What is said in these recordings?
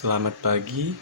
Selamat pagi,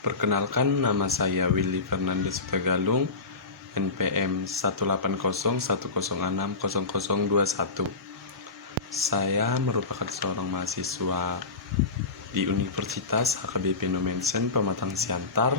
perkenalkan nama saya Willy Fernandes Tagalung, NPM 18010060021. Saya merupakan seorang mahasiswa di Universitas HKBP Nomensen Pematang Siantar.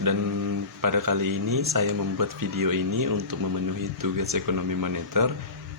Dan pada kali ini saya membuat video ini untuk memenuhi tugas ekonomi moneter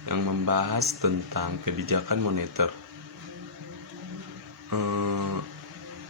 yang membahas tentang kebijakan moneter.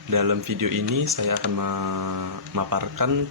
Dalam video ini saya akan memaparkan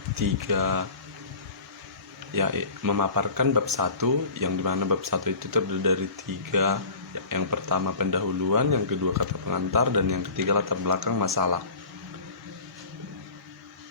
bab 1, yang dimana bab 1 itu terdiri dari 3. Yang pertama pendahuluan, yang kedua kata pengantar, dan yang ketiga latar belakang masalah.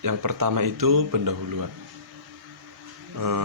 Yang pertama itu pendahuluan.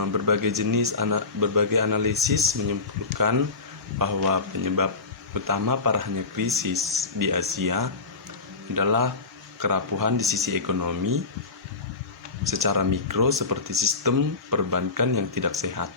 Berbagai analisis menyimpulkan bahwa penyebab utama parahnya krisis di Asia adalah kerapuhan di sisi ekonomi secara mikro seperti sistem perbankan yang tidak sehat,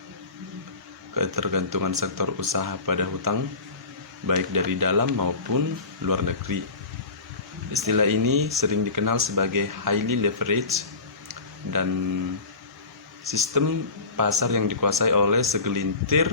ketergantungan sektor usaha pada hutang baik dari dalam maupun luar negeri. Istilah ini sering dikenal sebagai highly leverage dan sistem pasar yang dikuasai oleh segelintir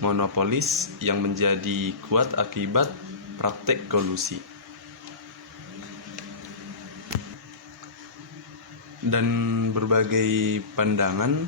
monopolis yang menjadi kuat akibat praktek kolusi. Dan berbagai pandangan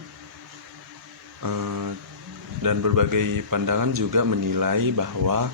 juga menilai bahwa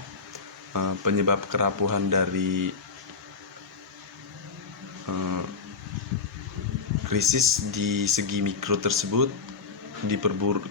penyebab kerapuhan dari krisis di segi mikro tersebut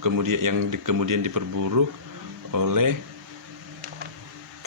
kemudian diperburuk oleh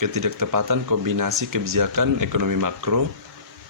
ketidaktepatan kombinasi kebijakan ekonomi makro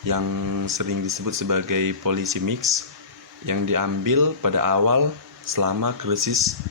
yang sering disebut sebagai policy mix yang diambil pada awal selama krisis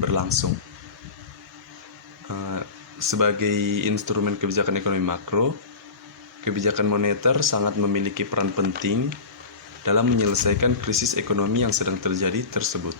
berlangsung. Sebagai instrumen kebijakan ekonomi makro, kebijakan moneter sangat memiliki peran penting dalam menyelesaikan krisis ekonomi yang sedang terjadi tersebut.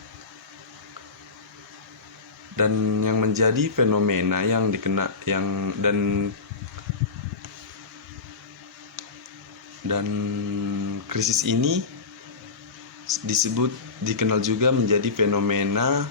Dan yang menjadi fenomena dan krisis ini dikenal juga menjadi fenomena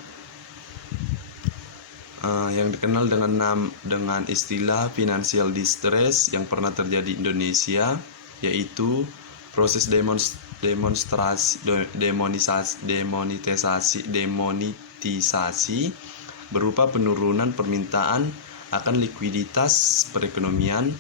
yang dikenal dengan istilah financial distress yang pernah terjadi di Indonesia, yaitu proses demonetisasi berupa penurunan permintaan akan likuiditas perekonomian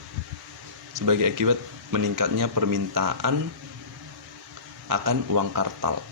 sebagai akibat meningkatnya permintaan akan uang kartal.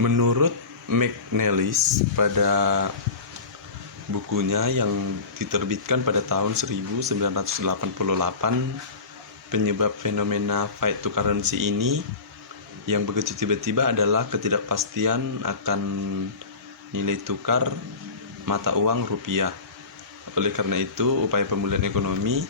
Menurut McNeilis pada bukunya yang diterbitkan pada tahun 1988, penyebab fenomena fight to currency ini yang begitu tiba-tiba adalah ketidakpastian akan nilai tukar mata uang rupiah. Oleh karena itu, upaya pemulihan ekonomi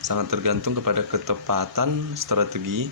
sangat tergantung kepada ketepatan strategi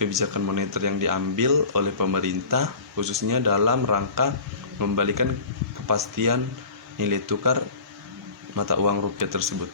kebijakan moneter yang diambil oleh pemerintah, khususnya dalam rangka membalikan kepastian nilai tukar mata uang rupiah tersebut.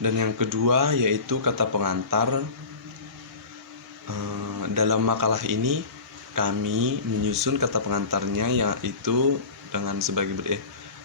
Dan yang kedua yaitu kata pengantar. Dalam makalah ini kami menyusun kata pengantarnya, yaitu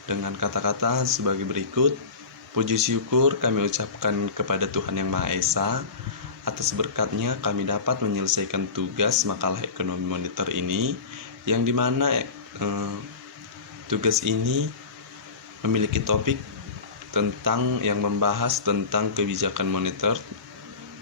dengan kata-kata sebagai berikut. Puji syukur kami ucapkan kepada Tuhan Yang Maha Esa atas berkatnya kami dapat menyelesaikan tugas makalah ekonomi moneter ini, yang dimana tugas ini memiliki topik yang membahas tentang kebijakan moneter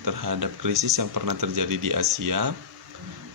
terhadap krisis yang pernah terjadi di Asia.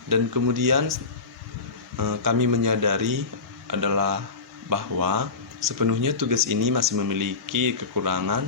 Dan kemudian kami menyadari adalah bahwa sepenuhnya tugas ini masih memiliki kekurangan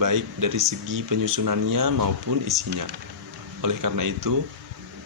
baik dari segi penyusunannya maupun isinya. Oleh karena itu,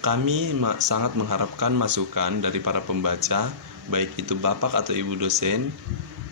kami sangat mengharapkan masukan dari para pembaca, baik itu bapak atau ibu dosen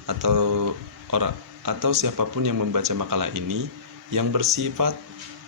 atau siapapun yang membaca makalah ini, yang bersifat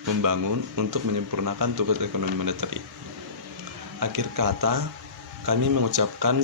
membangun untuk menyempurnakan tugas ekonomi moneter ini. Akhir kata, kami mengucapkan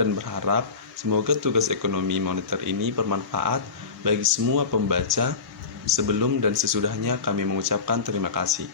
dan berharap semoga tugas ekonomi moneter ini bermanfaat bagi semua pembaca. Sebelum dan sesudahnya kami mengucapkan terima kasih.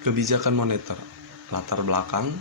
Kebijakan moneter. Latar belakang.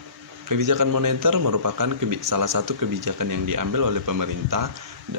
Kebijakan moneter merupakan salah satu kebijakan yang diambil oleh pemerintah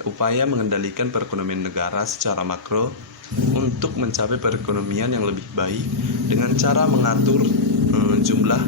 upaya mengendalikan perekonomian negara secara makro untuk mencapai perekonomian yang lebih baik dengan cara mengatur jumlah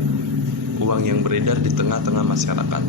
uang yang beredar di tengah-tengah masyarakat.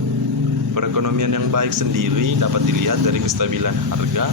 Perekonomian yang baik sendiri dapat dilihat dari kestabilan harga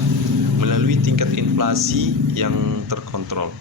melalui tingkat inflasi yang terkontrol.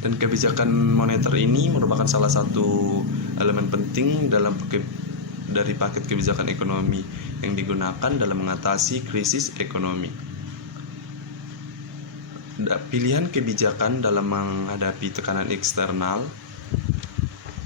Dan kebijakan moneter ini merupakan salah satu elemen penting dari paket kebijakan ekonomi yang digunakan dalam mengatasi krisis ekonomi. Pilihan kebijakan dalam menghadapi tekanan eksternal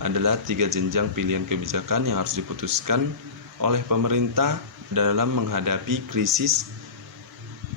adalah 3 jenjang pilihan kebijakan yang harus diputuskan oleh pemerintah dalam menghadapi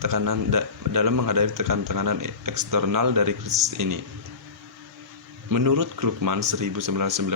tekanan eksternal dari krisis ini. Menurut Krugman 1995,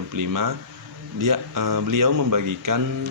beliau membagikan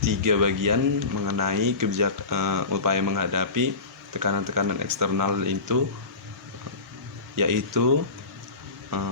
3 bagian mengenai upaya menghadapi tekanan-tekanan eksternal itu, yaitu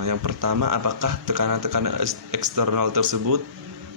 yang pertama, apakah tekanan-tekanan eksternal tersebut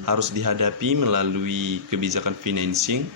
harus dihadapi melalui kebijakan financing,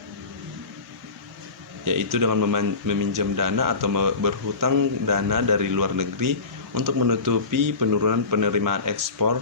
yaitu dengan meminjam dana atau berhutang dana dari luar negeri untuk menutupi penurunan penerimaan ekspor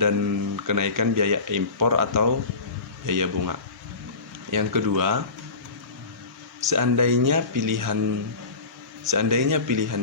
dan kenaikan biaya impor atau biaya bunga. Yang kedua, seandainya pilihan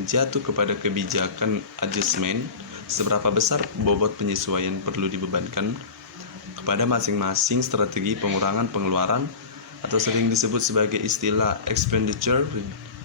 jatuh kepada kebijakan adjustment, seberapa besar bobot penyesuaian perlu dibebankan kepada masing-masing strategi pengurangan pengeluaran atau sering disebut sebagai istilah expenditure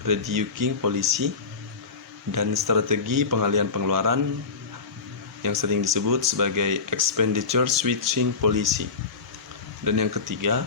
reducing policy dan strategi pengalihan pengeluaran yang sering disebut sebagai expenditure switching policy. Dan yang ketiga,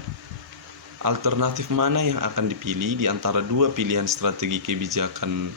alternatif mana yang akan dipilih di antara 2 pilihan strategi kebijakan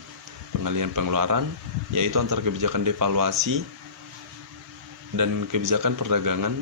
pengalihan pengeluaran, yaitu antara kebijakan devaluasi dan kebijakan perdagangan.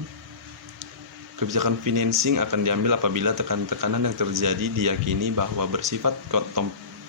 Kebijakan financing akan diambil apabila tekanan-tekanan yang terjadi diyakini bahwa bersifat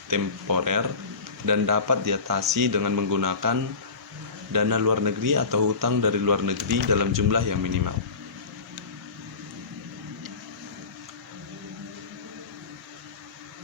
temporer dan dapat diatasi dengan menggunakan dana luar negeri atau hutang dari luar negeri dalam jumlah yang minimal.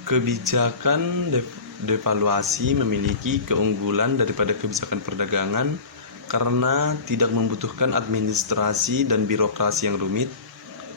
Kebijakan devaluasi memiliki keunggulan daripada kebijakan perdagangan karena tidak membutuhkan administrasi dan birokrasi yang rumit.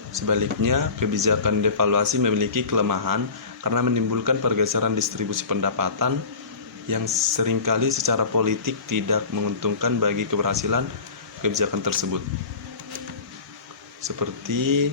Sebaliknya, kebijakan devaluasi memiliki kelemahan karena menimbulkan pergeseran distribusi pendapatan yang seringkali secara politik tidak menguntungkan bagi keberhasilan kebijakan tersebut. Seperti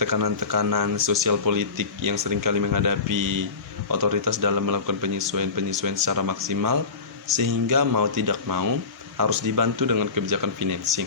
tekanan-tekanan sosial politik yang seringkali menghadapi otoritas dalam melakukan penyesuaian secara maksimal, sehingga mau tidak mau harus dibantu dengan kebijakan financing.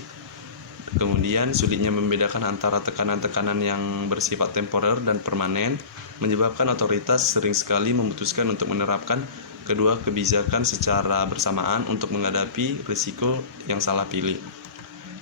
Kemudian sulitnya membedakan antara tekanan-tekanan yang bersifat temporer dan permanen menyebabkan otoritas sering sekali memutuskan untuk menerapkan kedua kebijakan secara bersamaan untuk menghadapi risiko yang salah pilih.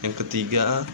Yang ketiga,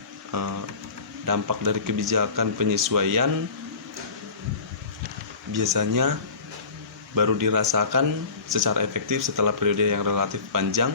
dampak dari kebijakan penyesuaian biasanya baru dirasakan secara efektif setelah periode yang relatif panjang.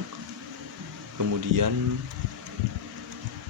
Kemudian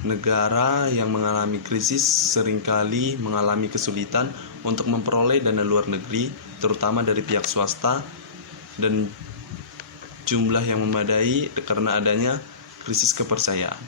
negara yang mengalami krisis seringkali mengalami kesulitan untuk memperoleh dana luar negeri, terutama dari pihak swasta, dan jumlah yang memadai karena adanya krisis kepercayaan.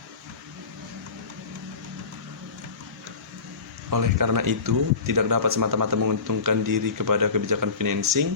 Oleh karena itu, tidak dapat semata-mata menguntungkan diri kepada kebijakan financing.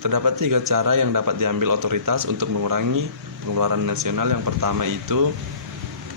Terdapat 3 cara yang dapat diambil otoritas untuk mengurangi pengeluaran nasional. Yang pertama itu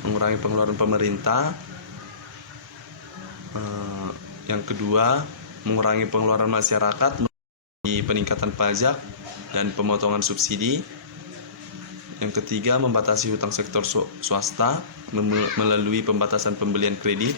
mengurangi pengeluaran pemerintah. Yang kedua, mengurangi pengeluaran masyarakat melalui peningkatan pajak dan pemotongan subsidi. Yang ketiga, membatasi hutang sektor swasta melalui pembatasan pembelian kredit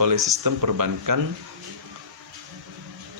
oleh sistem perbankan,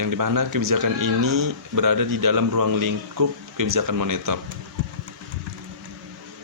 yang dimana kebijakan ini berada di dalam ruang lingkup kebijakan moneter.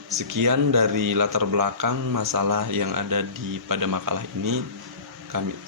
Sekian dari latar belakang masalah yang ada pada makalah ini.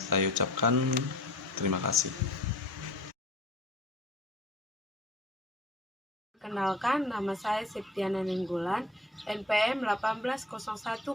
Saya ucapkan terima kasih. Perkenalkan, nama saya Septiana Nenggolan, NPM 1801060006,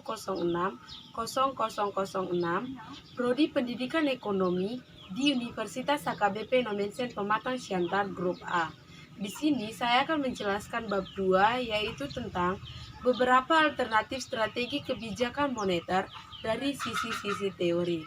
Prodi Pendidikan Ekonomi di Universitas HKBP Nomensen Pematang Siantar Grup A. Di sini saya akan menjelaskan bab 2, yaitu tentang beberapa alternatif strategi kebijakan moneter dari sisi-sisi teori.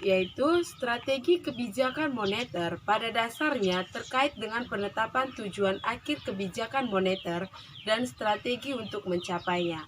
Yaitu strategi kebijakan moneter pada dasarnya terkait dengan penetapan tujuan akhir kebijakan moneter dan strategi untuk mencapainya.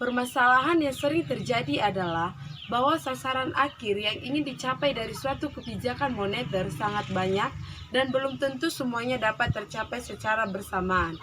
Permasalahan yang sering terjadi adalah bahwa sasaran akhir yang ingin dicapai dari suatu kebijakan moneter sangat banyak dan belum tentu semuanya dapat tercapai secara bersamaan.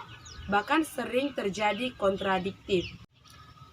Bahkan sering terjadi kontradiktif.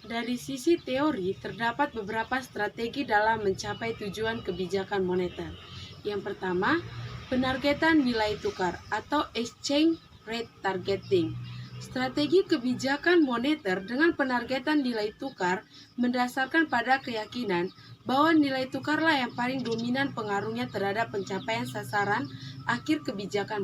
Dari sisi teori, terdapat beberapa strategi dalam mencapai tujuan kebijakan moneter. Yang pertama, penargetan nilai tukar atau exchange rate targeting. Strategi kebijakan moneter dengan penargetan nilai tukar mendasarkan pada keyakinan bahwa nilai tukarlah yang paling dominan pengaruhnya terhadap pencapaian sasaran akhir kebijakan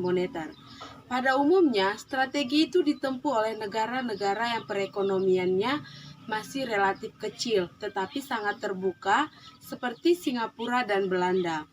moneter. Pada umumnya, strategi itu ditempuh oleh negara-negara yang perekonomiannya masih relatif kecil, tetapi sangat terbuka, seperti Singapura dan Belanda.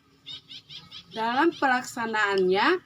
Dalam pelaksanaannya,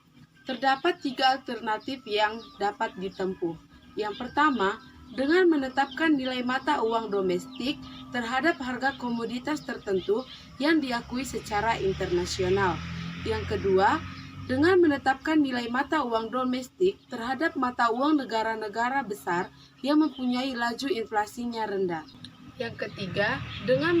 terdapat 3 alternatif yang dapat ditempuh. Yang pertama, dengan menetapkan nilai mata uang domestik terhadap harga komoditas tertentu yang diakui secara internasional. Yang kedua, dengan menetapkan nilai mata uang domestik terhadap mata uang negara-negara besar yang mempunyai laju inflasinya rendah. Yang ketiga, dengan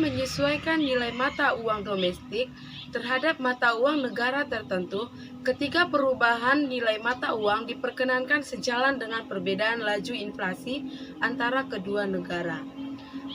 menyesuaikan nilai mata uang domestik terhadap mata uang negara tertentu ketika perubahan nilai mata uang diperkenankan sejalan dengan perbedaan laju inflasi antara kedua negara.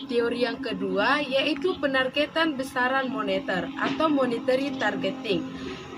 Teori yang kedua yaitu penargetan besaran moneter atau monetary targeting.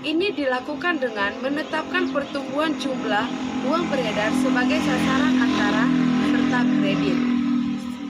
Ini dilakukan dengan menetapkan pertumbuhan jumlah uang beredar sebagai sasaran antara serta kredit.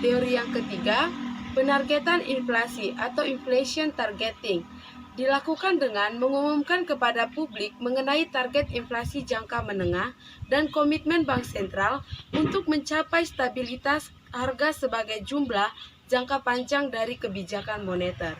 Teori yang ketiga, penargetan inflasi atau inflation targeting. Dilakukan dengan mengumumkan kepada publik mengenai target inflasi jangka menengah dan komitmen Bank Sentral untuk mencapai stabilitas harga sebagai jumlah jangka panjang dari kebijakan moneter.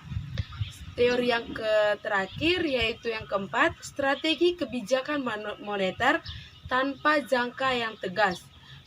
Teori yang terakhir yaitu yang keempat, strategi kebijakan moneter tanpa jangka yang tegas.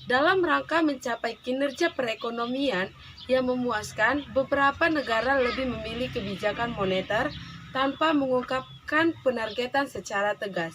Dalam rangka mencapai kinerja perekonomian yang memuaskan, beberapa negara lebih memilih kebijakan moneter tanpa mengungkapkan penargetan secara tegas.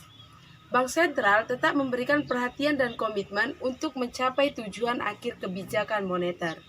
Bank Sentral tetap memberikan perhatian dan komitmen untuk mencapai tujuan akhir kebijakan moneter.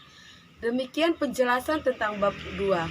Demikian penjelasan tentang bab 2.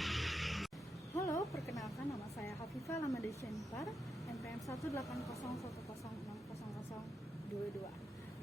Halo, perkenalkan nama saya Hafifah Lamadesyanipar, NPM 18101060022.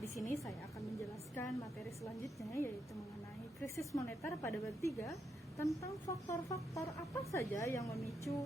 Di sini saya akan menjelaskan materi selanjutnya, yaitu mengenai krisis moneter pada bab 3 tentang faktor-faktor apa saja yang memicu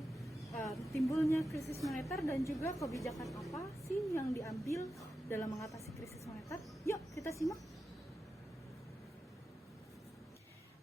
timbulnya krisis moneter dan juga kebijakan apa sih yang diambil dalam mengatasi krisis moneter. Yuk kita simak.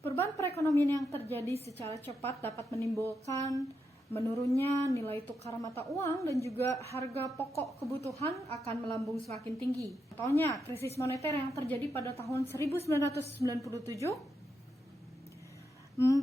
Perubahan perekonomian yang terjadi secara cepat dapat menimbulkan menurunnya nilai tukar mata uang dan juga harga pokok kebutuhan akan melambung semakin tinggi. Contohnya, krisis moneter yang terjadi pada tahun 1997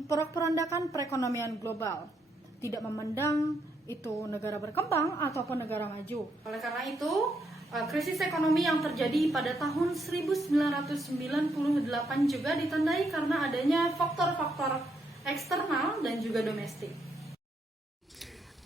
porak-porandakan perekonomian global, tidak memandang itu negara berkembang ataupun negara maju. Oleh karena itu, krisis ekonomi yang terjadi pada tahun 1998 juga ditandai karena adanya faktor-faktor eksternal dan juga domestik.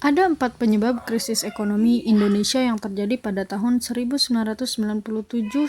Ada 4 penyebab krisis ekonomi Indonesia yang terjadi pada tahun 1997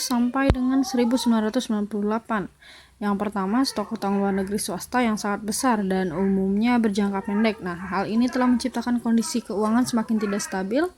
sampai dengan 1998. Yang pertama, stok hutang luar negeri swasta yang sangat besar dan umumnya berjangka pendek. Nah, hal ini telah menciptakan kondisi keuangan semakin tidak stabil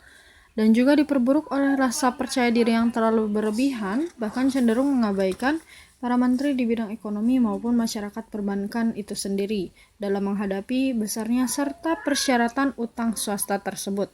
dan juga diperburuk oleh rasa percaya diri yang terlalu berlebihan, bahkan cenderung mengabaikan para menteri di bidang ekonomi maupun masyarakat perbankan itu sendiri dalam menghadapi besarnya serta persyaratan utang swasta tersebut.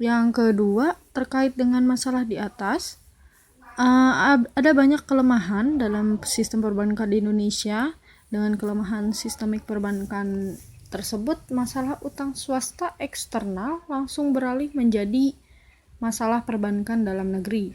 Yang kedua, terkait dengan masalah di atas, Ada banyak kelemahan dalam sistem perbankan di Indonesia. Dengan kelemahan sistemik perbankan tersebut, masalah utang swasta eksternal langsung beralih menjadi masalah perbankan dalam negeri.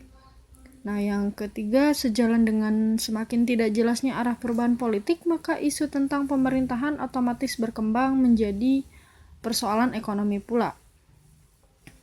Nah, yang ketiga, sejalan dengan semakin tidak jelasnya arah perubahan politik, maka isu tentang pemerintahan otomatis berkembang menjadi persoalan ekonomi pula.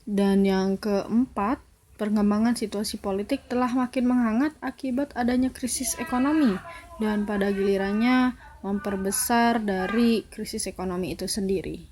Dan yang keempat, perkembangan situasi politik telah makin menghangat akibat adanya krisis ekonomi dan pada gilirannya memperbesar dari krisis ekonomi itu sendiri.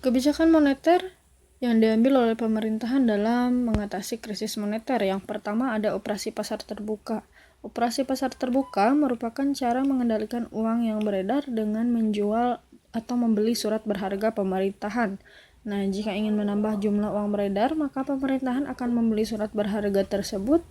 Kebijakan moneter yang diambil oleh pemerintahan dalam mengatasi krisis moneter. Yang pertama ada operasi pasar terbuka. Operasi pasar terbuka merupakan cara mengendalikan uang yang beredar dengan menjual atau membeli surat berharga pemerintahan. Nah, jika ingin menambah jumlah uang beredar, maka pemerintahan akan membeli surat berharga tersebut,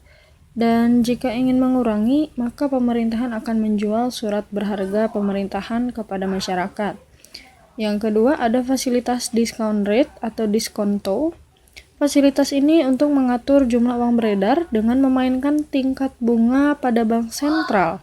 dan jika ingin mengurangi, maka pemerintahan akan menjual surat berharga pemerintahan kepada masyarakat. Yang kedua, ada fasilitas discount rate atau diskonto. Fasilitas ini untuk mengatur jumlah uang beredar dengan memainkan tingkat bunga pada bank sentral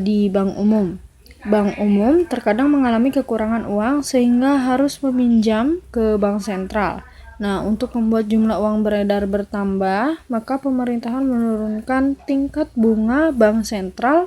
di bank umum. Bank umum terkadang mengalami kekurangan uang sehingga harus meminjam ke bank sentral. Nah, untuk membuat jumlah uang beredar bertambah, maka pemerintahan menurunkan tingkat bunga bank sentral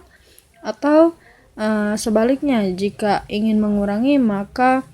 atau sebaliknya, jika ingin mengurangi, maka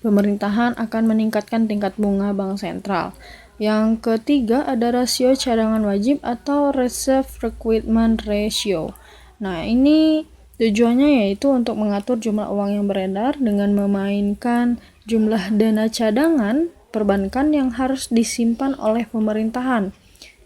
pemerintahan akan meningkatkan tingkat bunga bank sentral. Yang ketiga ada rasio cadangan wajib atau reserve requirement ratio. Nah, ini tujuannya yaitu untuk mengatur jumlah uang yang beredar dengan memainkan jumlah dana cadangan perbankan yang harus disimpan oleh pemerintahan.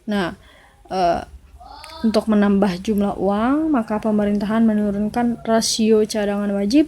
Nah, untuk menambah jumlah uang, maka pemerintahan menurunkan rasio cadangan wajib.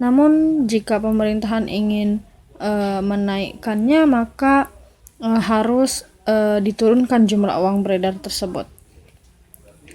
Namun, jika pemerintahan ingin menaikkannya, maka harus diturunkan jumlah uang beredar tersebut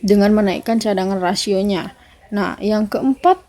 dengan menaikkan cadangan rasionya. Nah, yang keempat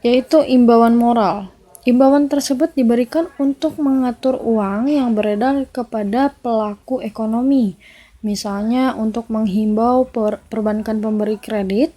yaitu imbauan moral. Imbauan tersebut diberikan untuk mengatur uang yang beredar kepada pelaku ekonomi. Misalnya untuk menghimbau perbankan pemberi kredit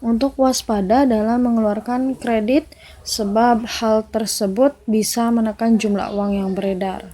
untuk waspada dalam mengeluarkan kredit sebab hal tersebut bisa menekan jumlah uang yang beredar.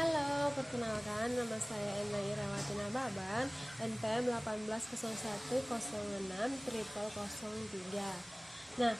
Halo, perkenalkan nama saya Enda Irawati Nababan, NPM 1801060003. Nah,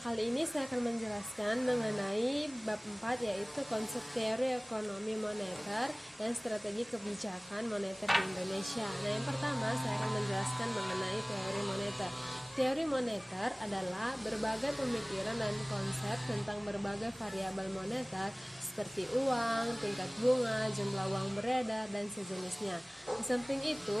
kali ini saya akan menjelaskan mengenai bab 4 yaitu konsep teori ekonomi moneter dan strategi kebijakan moneter di Indonesia. Nah, yang pertama saya akan menjelaskan mengenai teori moneter. Teori moneter adalah berbagai pemikiran dan konsep tentang berbagai variabel moneter seperti uang, tingkat bunga, jumlah uang beredar, dan sejenisnya. Di samping itu,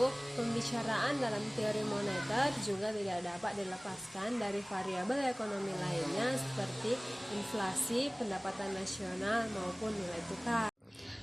pembicaraan dalam teori moneter juga tidak dapat dilepaskan dari variabel ekonomi lainnya seperti inflasi, pendapatan nasional, maupun nilai tukar.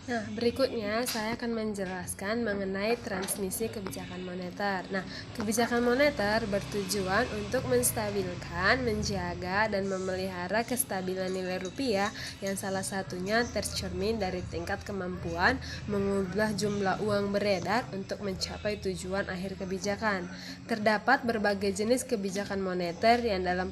Nah, berikutnya saya akan menjelaskan mengenai transmisi kebijakan moneter. Nah, kebijakan moneter bertujuan untuk menstabilkan, menjaga, dan memelihara kestabilan nilai rupiah yang salah satunya tercermin dari tingkat kemampuan mengubah jumlah uang beredar untuk mencapai tujuan akhir kebijakan. Terdapat berbagai jenis kebijakan moneter yang dalam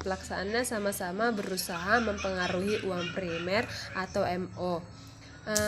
pelaksanaannya sama-sama berusaha mempengaruhi uang primer atau MO.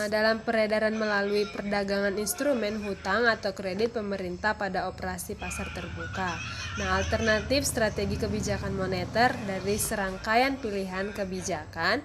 Dalam peredaran melalui perdagangan instrumen hutang atau kredit pemerintah pada operasi pasar terbuka. Nah, alternatif strategi kebijakan moneter dari serangkaian pilihan kebijakan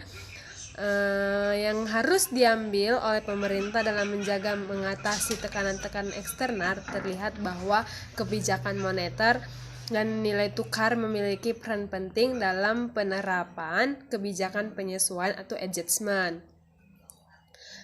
yang harus diambil oleh pemerintah dalam menjaga mengatasi tekanan-tekanan eksternal, terlihat bahwa kebijakan moneter dan nilai tukar memiliki peran penting dalam penerapan kebijakan penyesuaian atau adjustment.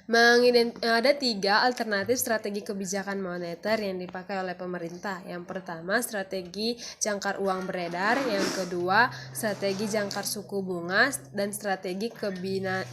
Ada 3 alternatif strategi kebijakan moneter yang dipakai oleh pemerintah. Yang pertama, strategi jangkar uang beredar. Yang kedua, strategi jangkar suku bunga. Dan strategi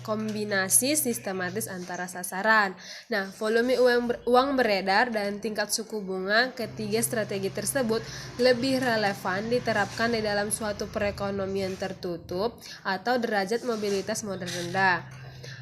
kombinasi sistematis antara sasaran. Nah, volume uang beredar dan tingkat suku bunga, ketiga strategi tersebut lebih relevan diterapkan di dalam suatu perekonomian tertutup atau derajat mobilitas modal rendah.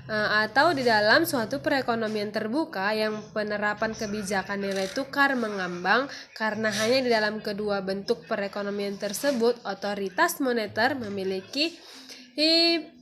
atau di dalam suatu perekonomian terbuka yang penerapan kebijakan nilai tukar mengambang karena hanya di dalam kedua bentuk perekonomian tersebut otoritas moneter memiliki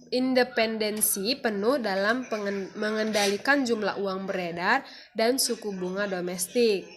independensi penuh dalam mengendalikan jumlah uang beredar dan suku bunga domestik.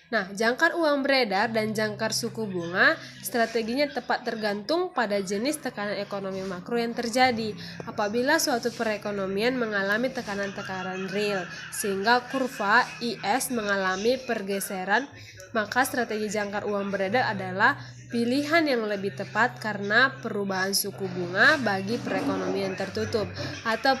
Nah, jangkar uang beredar dan jangkar suku bunga strateginya tepat tergantung pada jenis tekanan ekonomi makro yang terjadi. Apabila suatu perekonomian mengalami tekanan-tekanan real sehingga kurva IS mengalami pergeseran, maka strategi jangkar uang beredar adalah pilihan yang lebih tepat karena perubahan suku bunga bagi perekonomian tertutup atau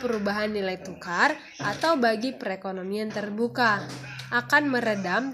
perubahan nilai tukar atau bagi perekonomian terbuka akan meredam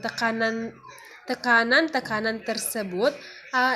tekanan-tekanan tersebut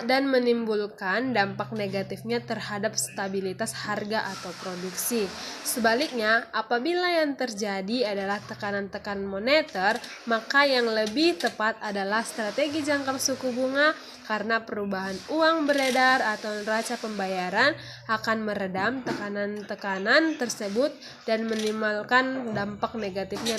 dan menimbulkan dampak negatifnya terhadap stabilitas harga atau produksi. Sebaliknya, apabila yang terjadi adalah tekanan-tekanan moneter, maka yang lebih tepat adalah strategi jangkar suku bunga karena perubahan uang beredar atau neraca pembayaran akan meredam tekanan-tekanan tersebut dan minimalkan dampak negatifnya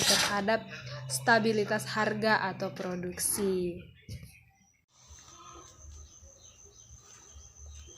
terhadap stabilitas harga atau produksi.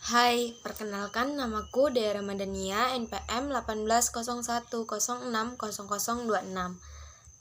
Hai, perkenalkan namaku Dea Ramadhania, NPM 1801060026.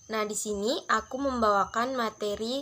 Nah, di sini aku membawakan materi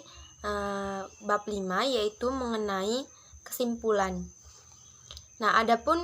bab 5 yaitu mengenai kesimpulan. Nah, adapun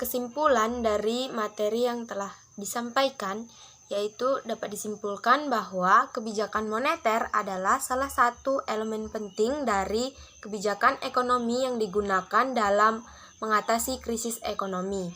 kesimpulan dari materi yang telah disampaikan yaitu dapat disimpulkan bahwa kebijakan moneter adalah salah satu elemen penting dari kebijakan ekonomi yang digunakan dalam mengatasi krisis ekonomi.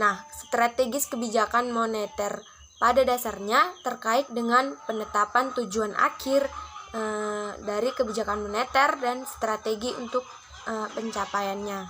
Nah, strategis kebijakan moneter pada dasarnya terkait dengan penetapan tujuan akhir dari kebijakan moneter dan strategi untuk pencapaiannya.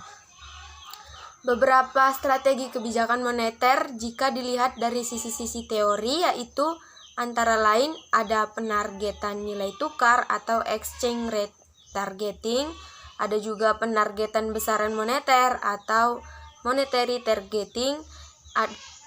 Beberapa strategi kebijakan moneter jika dilihat dari sisi-sisi teori yaitu antara lain ada penargetan nilai tukar atau exchange rate targeting, ada juga penargetan besaran moneter atau monetary targeting,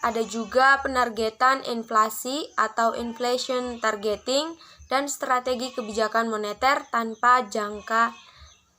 ada juga penargetan inflasi atau inflation targeting, dan strategi kebijakan moneter tanpa jangka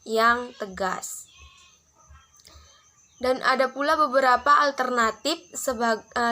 yang tegas. Dan ada pula beberapa alternatif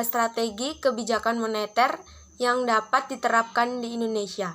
strategi kebijakan moneter yang dapat diterapkan di Indonesia,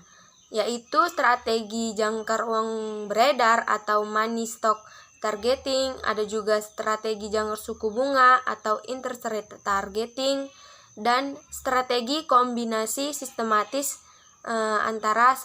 yaitu strategi jangkar uang beredar atau money stock targeting, ada juga strategi jangkar suku bunga atau interest rate targeting, dan strategi kombinasi sistematis antara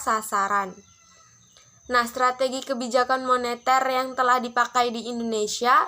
sasaran. Nah, strategi kebijakan moneter yang telah dipakai di Indonesia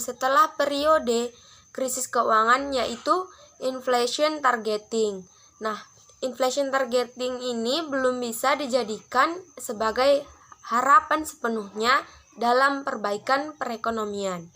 setelah periode krisis keuangan yaitu inflation targeting. Nah, inflation targeting ini belum bisa dijadikan sebagai harapan sepenuhnya dalam perbaikan perekonomian.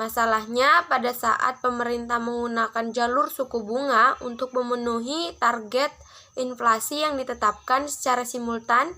Masalahnya pada saat pemerintah menggunakan jalur suku bunga untuk memenuhi target inflasi yang ditetapkan secara simultan,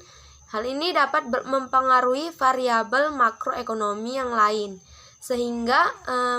hal ini dapat mempengaruhi variabel makroekonomi yang lain, sehingga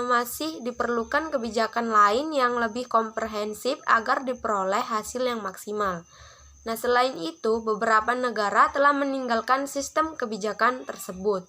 masih diperlukan kebijakan lain yang lebih komprehensif agar diperoleh hasil yang maksimal. Nah, selain itu, beberapa negara telah meninggalkan sistem kebijakan tersebut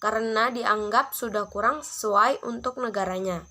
karena dianggap sudah kurang sesuai untuk negaranya.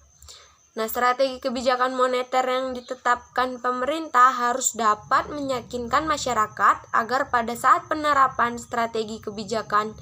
Nah, strategi kebijakan moneter yang ditetapkan pemerintah harus dapat meyakinkan masyarakat agar pada saat penerapan strategi kebijakan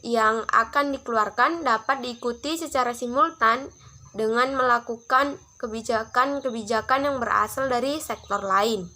yang akan dikeluarkan dapat diikuti secara simultan dengan melakukan kebijakan-kebijakan yang berasal dari sektor lain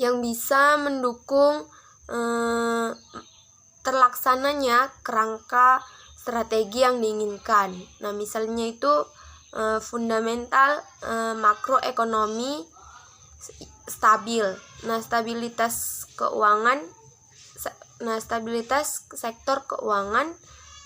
yang bisa mendukung terlaksananya kerangka strategi yang diinginkan. Nah, misalnya itu fundamental makroekonomi stabil. Nah, stabilitas sektor keuangan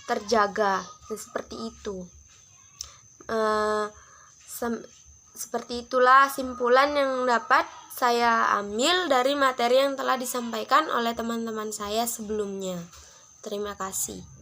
terjaga. Nah, seperti itu. Seperti itulah simpulan yang dapat saya ambil dari materi yang telah disampaikan oleh teman-teman saya sebelumnya. Terima kasih.